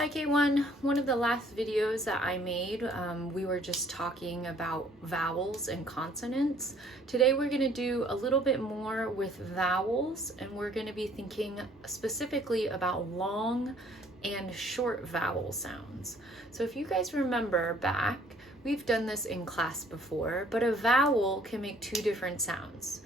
Hi K1, one of the last videos that I made, we were just talking about vowels and consonants. Today we're going to do a little bit more with vowels, and we're going to be thinking specifically about long and short vowel sounds. So if you guys remember back, we've done this in class before, but a vowel can make two different sounds.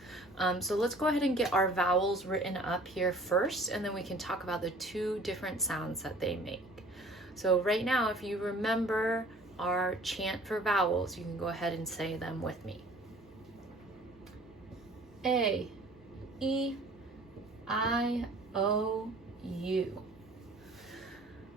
So let's go ahead and get our vowels written up here first, and then we can talk about the two different sounds that they make. So right now, if you remember our chant for vowels, you can go ahead and say them with me. A, E, I, O, U.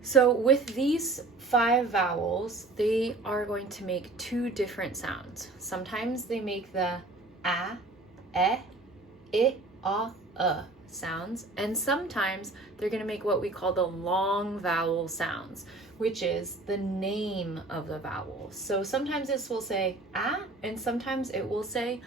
So with these 5 vowels, they are going to make two different sounds. Sometimes they make the a, I, sounds, and sometimes they're going to make what we call the long vowel sounds, which is the name of the vowel. So sometimes this will say a, and sometimes it will say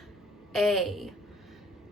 a.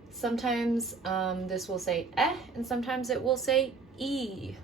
Sometimes this will say and sometimes it will say e.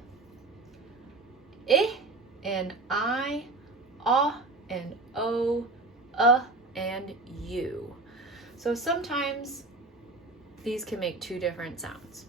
I and I, and o, and u. So sometimes these can make two different sounds.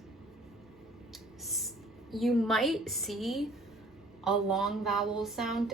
You might see a long vowel sound.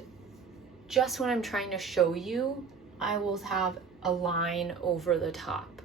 Just when I'm trying to show you, I will have a line over the top.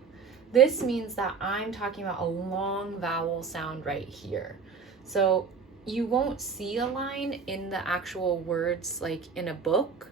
This means that I'm talking about a long vowel sound right here. So you won't see a line in the actual words like in a book,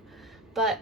but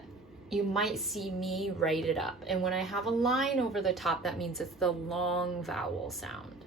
you might see me write it up. And when I have a line over the top, that means it's the long vowel sound,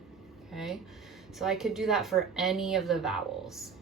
okay? So I could do that for any of the vowels.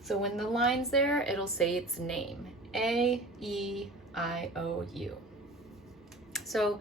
So when the line's there, it'll say its name, A, E, I, O, U. So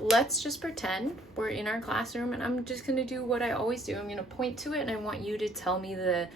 let's just pretend we're in our classroom, and I'm just gonna do what I always do. I'm gonna point to it, and I want you to tell me the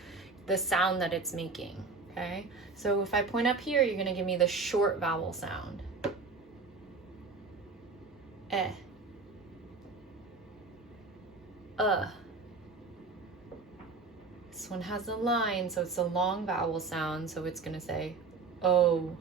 sound that it's making, okay? So if I point up here, you're gonna give me the short vowel sound. Eh. This one has a line, so it's a long vowel sound, so it's gonna say O,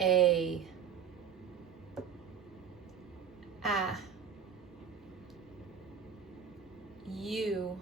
A, A, U,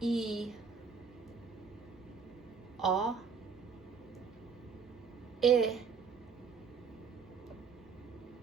E, A,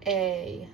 A.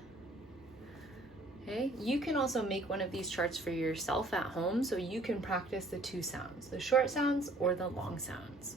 Okay, you can also make one of these charts for yourself at home so you can practice the two sounds, the short sounds or the long sounds.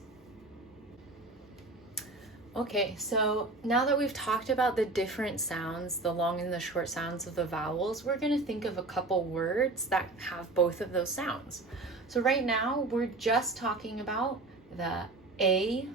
Okay, so now that we've talked about the different sounds, the long and the short sounds of the vowels, we're going to think of a couple words that have both of those sounds. So right now, we're just talking about the A,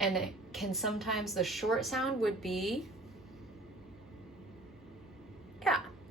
and it can sometimes, the short sound would be,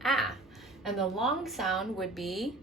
ah, and the long sound would be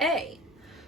A.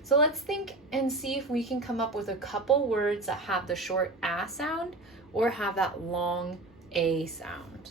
So let's think and see if we can come up with a couple words that have the short A sound or have that long A sound.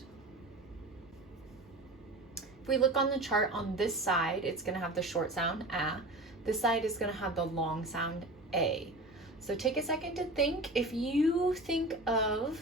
If we look on the chart on this side, it's going to have the short sound A. This side is going to have the long sound A. So take a second to think. If you think of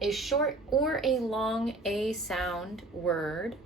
a short or a long A sound word,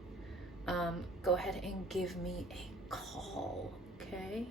go ahead and give me a call, okay?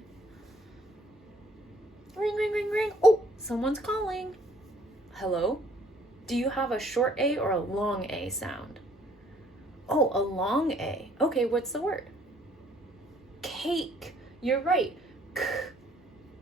Ring, ring, ring, ring. Oh, someone's calling. Hello? Do you have a short A or a long A sound? Oh, a long A. Okay, what's the word? Cake. You're right.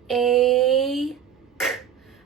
K.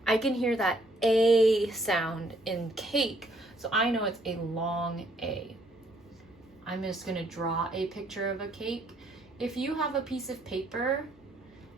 I can hear that A sound in cake, so I know it's a long A. I'm just going to draw a picture of a cake. If you have a piece of paper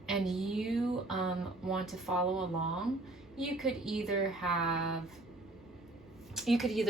and you want to follow along, you could either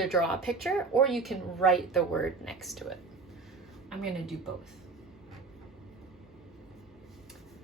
draw a picture or you can write the word next to it. I'm going to do both.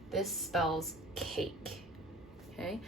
This spells cake, okay?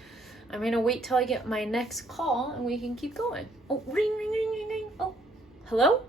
I'm gonna wait till I get my next call and we can keep going. Oh, ring, ring, ring, ring, ring. Oh, hello?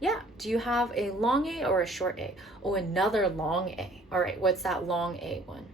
Yeah, do you have a long A or a short A? Oh, another long A. All right, what's that long A one?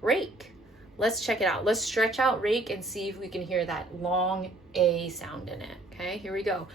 Rake. Let's check it out. Let's stretch out rake and see if we can hear that long A sound in it. Okay, here we go.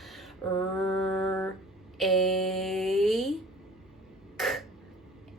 A, K.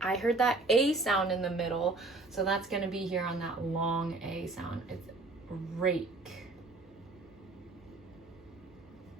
I heard that A sound in the middle, so that's gonna be here on that long A sound. It's rake.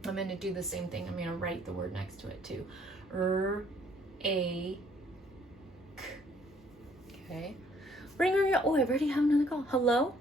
I'm gonna do the same thing. I'm gonna write the word next to it too. A, K. Okay. Ring, ring, ring. Oh, I already have another call. Hello?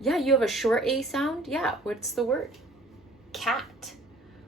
Yeah, you have a short A sound? Yeah, what's the word? Cat.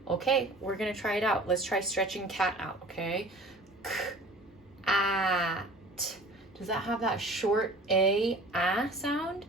Okay, we're gonna try it out. Let's try stretching cat out, okay? At. Does that have that short A, sound?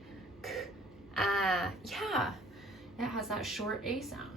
Yeah, it has that short A sound.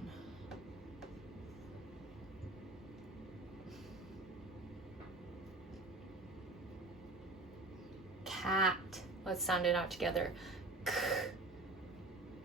Cat. Let's sound it out together.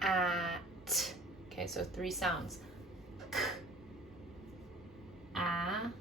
At. Okay, so 3 sounds. At.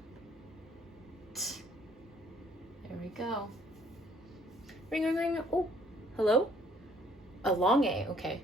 There we go. Ring, ring, ring. Oh, hello? A long A, okay.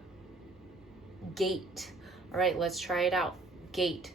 Gate. All right, let's try it out. Gate.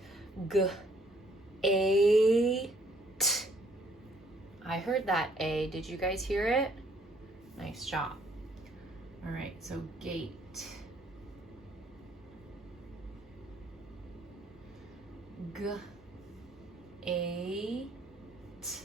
A. T. I heard that A. Did you guys hear it? Nice job. All right, so gate. A. T.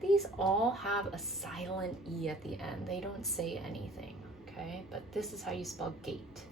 These all have a silent E at the end. They don't say anything, okay? But this is how you spell gate.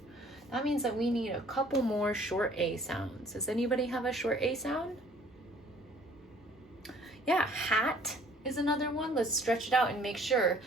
That means that we need a couple more short A sounds. Does anybody have a short A sound? Yeah, hat is another one. Let's stretch it out and make sure.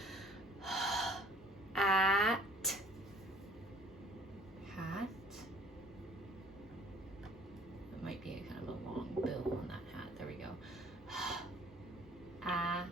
At. Hat. It might be a kind of a long bill on that hat. There we go. At.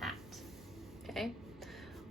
Hat. Okay.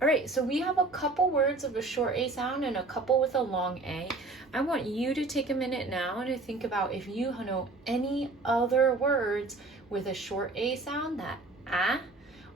All right, so we have a couple words of a short A sound and a couple with a long A. I want you to take a minute now to think about if you know any other words with a short A sound, that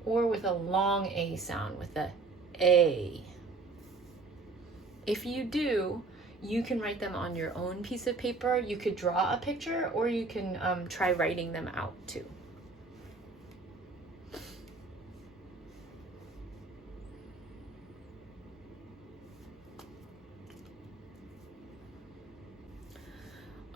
or with a long A sound with the A. If you do, you can write them on your own piece of paper. You could draw a picture, or you can try writing them out too.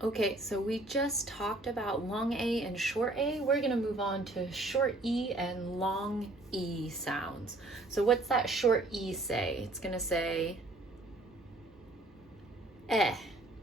Okay, so we just talked about long A and short A. We're gonna move on to short E and long E sounds. So what's that short E say? It's gonna say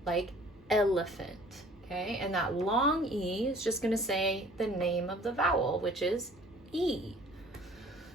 like elephant, okay? And that long E is just gonna say the name of the vowel, which is E.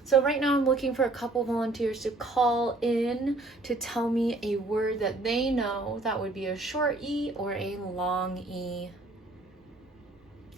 So right now I'm looking for a couple volunteers to call in to tell me a word that they know that would be a short E or a long E.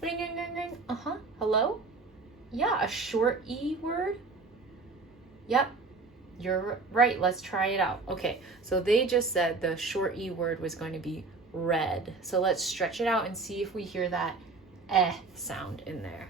Ring, ring, ring, ring. Hello? Yeah, a short E word? Yep, you're right. Let's try it out. Okay, so they just said the short E word was going to be red. So let's stretch it out and see if we hear that sound in there.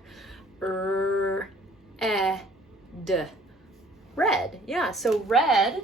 Red. Yeah, so red,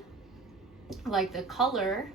like the color,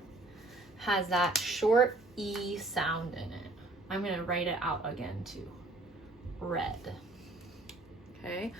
has that short E sound in it. I'm going to write it out again too. Red. Okay.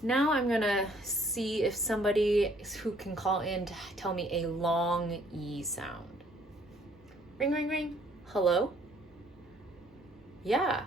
Now I'm going to see if somebody who can call in to tell me a long E sound. Ring, ring, ring. Hello? Yeah.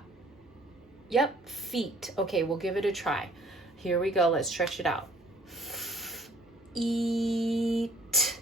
Yep, feet. Okay, we'll give it a try. Here we go. Let's stretch it out. Eat.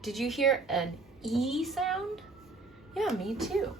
Did you hear an E sound? Yeah, me too.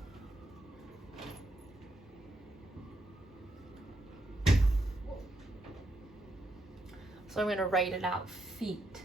So I'm going to write it out. Feet.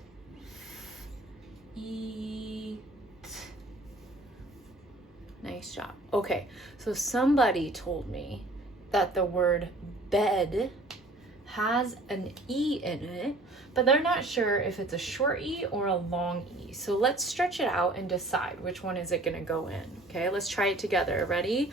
Eat. Nice job. Okay, so somebody told me that the word bed has an E in it, but they're not sure if it's a short E or a long E. So let's stretch it out and decide which one is it gonna go in. Okay, let's try it together. Ready?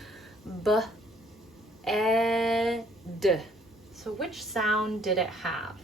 B, E, D. So which sound did it have?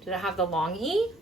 Did it have the long E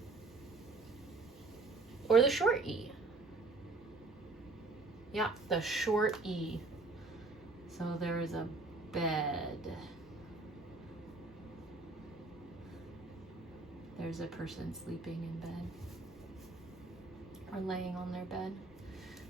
or the short E? Yeah, the short E. So there is a bed. There's a person sleeping in bed or laying on their bed.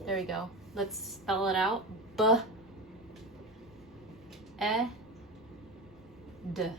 There we go. Let's spell it out. B, E, D.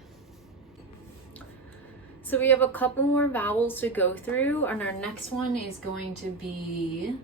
So we have a couple more vowels to go through, and our next one is going to be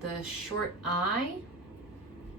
the short I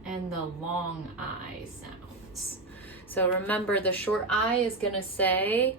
and the long I sounds. So remember, the short I is gonna say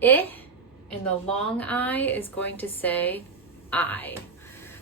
I, and the long I is going to say I.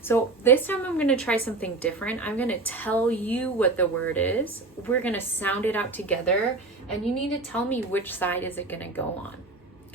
So this time I'm gonna try something different. I'm gonna tell you what the word is. We're gonna sound it out together, and you need to tell me which side is it gonna go on,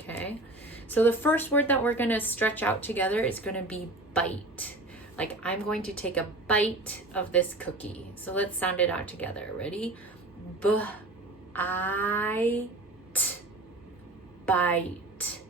okay? So the first word that we're gonna stretch out together is gonna be bite. Like, I'm going to take a bite of this cookie. So let's sound it out together. Ready? B, I, T, bite.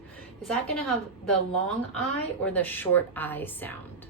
Is that gonna have the long I or the short I sound?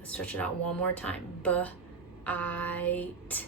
Let's stretch it out one more time. B, I, T.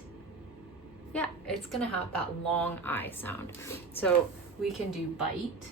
Yeah, it's gonna have that long I sound. So we can do bite.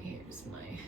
Here's my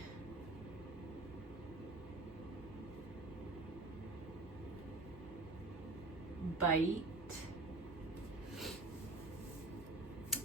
bite.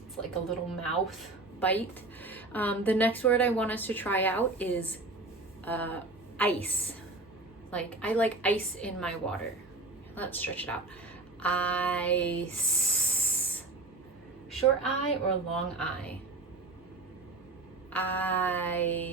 It's like a little mouth bite. The next word I want us to try out is ice. Like, I like ice in my water. Let's stretch it out. Ice. Short I or long I?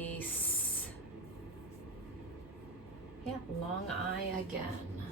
Ice. Yeah, long I again.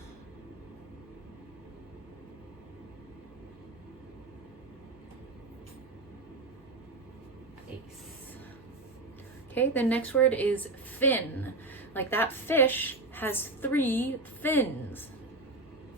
Okay, the next word is fin. Like, that fish has 3 fins.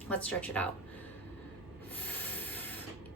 Let's stretch it out.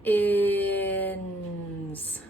Ins.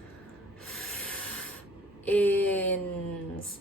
Ins.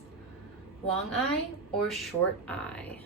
Long I or short I?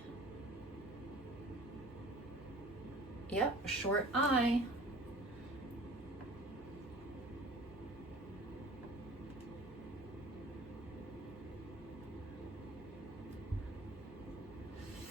Yep, short I.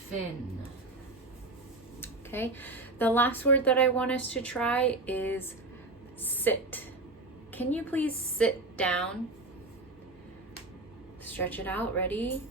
Fin. Okay, the last word that I want us to try is sit. Can you please sit down? Stretch it out. Ready?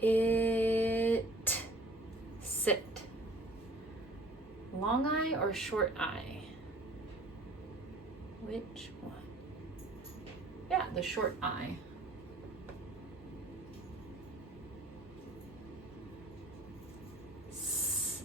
It. Sit. Long I or short I? Which one? Yeah, the short I. S,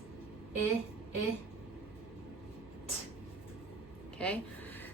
I, t. Okay,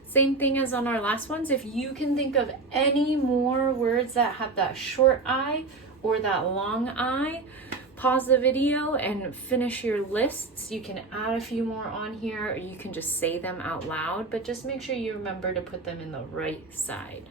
same thing as on our last ones. If you can think of any more words that have that short I or that long I, pause the video and finish your lists. You can add a few more on here, or you can just say them out loud, but just make sure you remember to put them in the right side.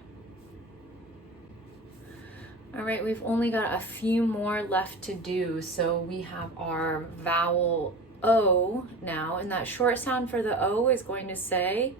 All right, we've only got a few more left to do. So we have our vowel O now, and that short sound for the O is going to say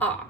ah.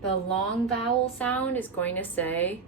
The long vowel sound is going to say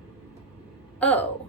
O.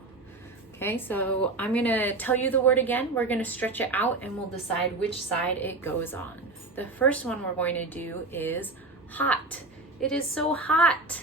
Okay, so I'm gonna tell you the word again. We're gonna stretch it out and we'll decide which side it goes on. The first one we're going to do is hot. It is so hot.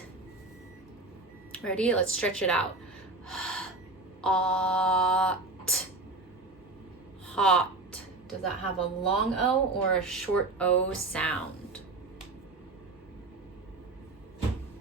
Ready? Let's stretch it out. Hot. Hot. Does that have a long O or a short O sound?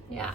Yeah.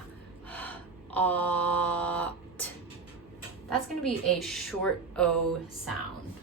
Hot. That's going to be a short O sound.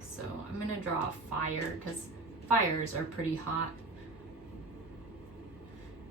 So I'm going to draw a fire because fires are pretty hot.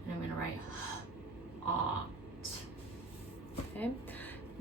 And I'm going to write hot. Okay.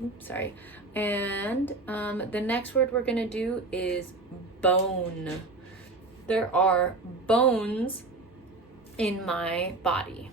Oops, sorry. And the next word we're going to do is bone. There are bones in my body.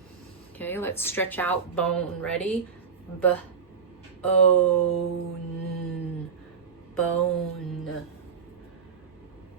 Okay, let's stretch out bone. Ready? B-O-N. Bone.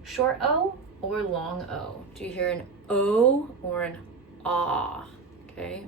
Short O or long O? Do you hear an O or an ah? Okay,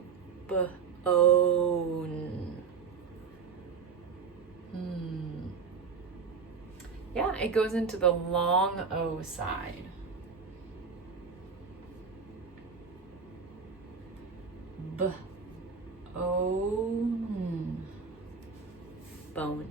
bone. Yeah, it goes into the long O side. Bone. Bone.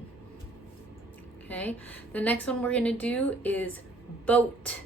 Okay, the next one we're going to do is boat.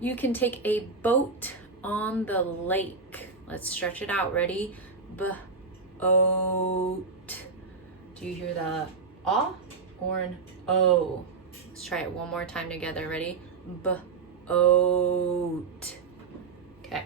You can take a boat on the lake. Let's stretch it out. Ready? Boat. Do you hear the ah or an O? Let's try it one more time together. Ready? Boat. Okay.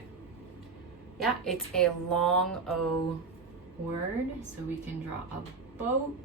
Yeah, it's a long O word, so we can draw a boat.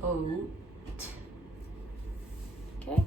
Boat. Okay.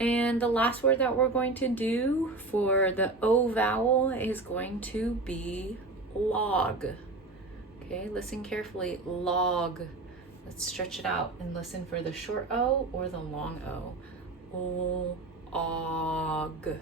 And the last word that we're going to do for the O vowel is going to be log. Okay, listen carefully. Log. Let's stretch it out and listen for the short O or the long O. Og.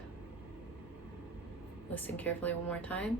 Listen carefully one more time.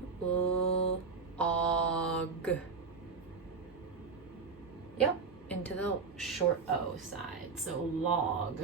Og. Yep, into the short O side. So log.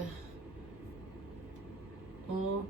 Og.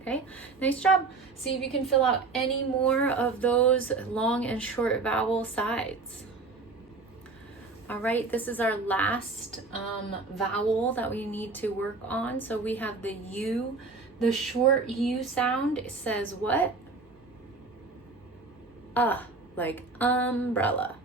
Okay, nice job. See if you can fill out any more of those long and short vowel sides. All right, this is our last vowel that we need to work on. So we have the U. The short U sound says what? Like umbrella.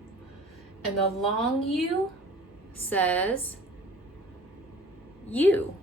And the long U says you.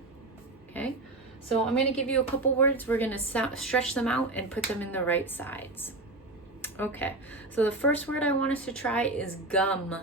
Okay, so I'm going to give you a couple words. We're going to stretch them out and put them in the right sides. Okay, so the first word I want us to try is gum.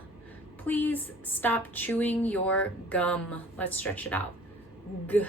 Please stop chewing your gum. Let's stretch it out. G.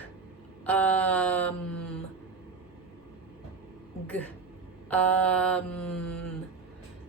G.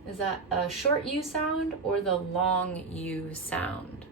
Is that a short U sound or the long U sound?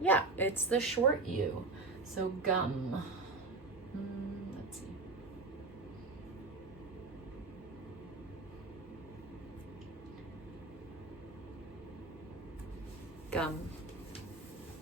Yeah, it's the short U. So gum. Let's see. Gum.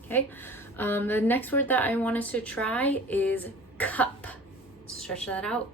Okay. The next word that I want us to try is cup. Stretch that out.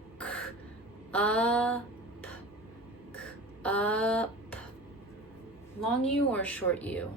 Up. Up. Long U or short U?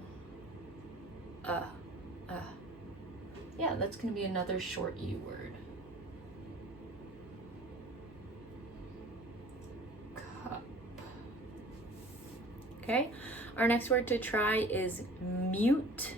Yeah, that's going to be another short U word. Cup. Okay, our next word to try is mute.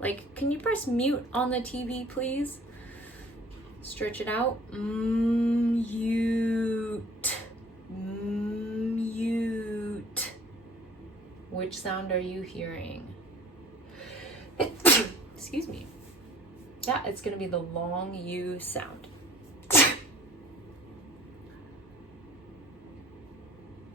Like, can you press mute on the TV, please? Stretch it out. Mute. Mute. Which sound are you hearing? Excuse me. Yeah, it's going to be the long U sound.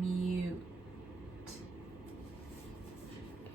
Mute.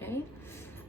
Okay.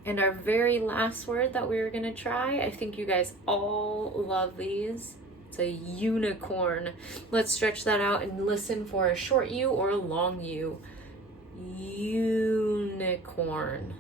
And our very last word that we're going to try, I think you guys all love these. It's a unicorn. Let's stretch that out and listen for a short U or a long U. Unicorn.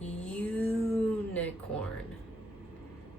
Unicorn.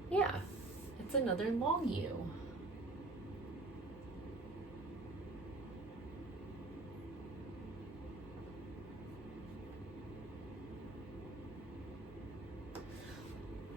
Yeah, it's another long U.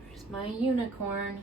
There's my unicorn.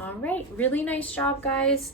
All right, really nice job, guys.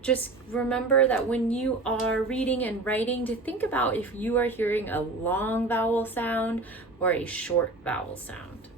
Just remember that when you are reading and writing, to think about if you are hearing a long vowel sound or a short vowel sound.